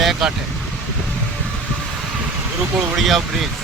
બે કાંઠે ગુરુકુળ વડિયા બ્રિજ.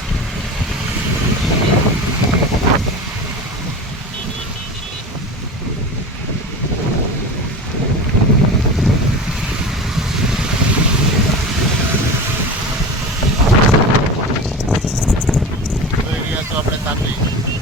જોઈ રહ્યા છો આપણે તાપી નદી.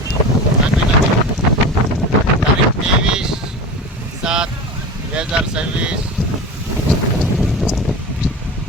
તારીખ 23/7/2026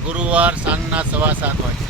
ગુરુવાર સાંજના 7:15 વાગે.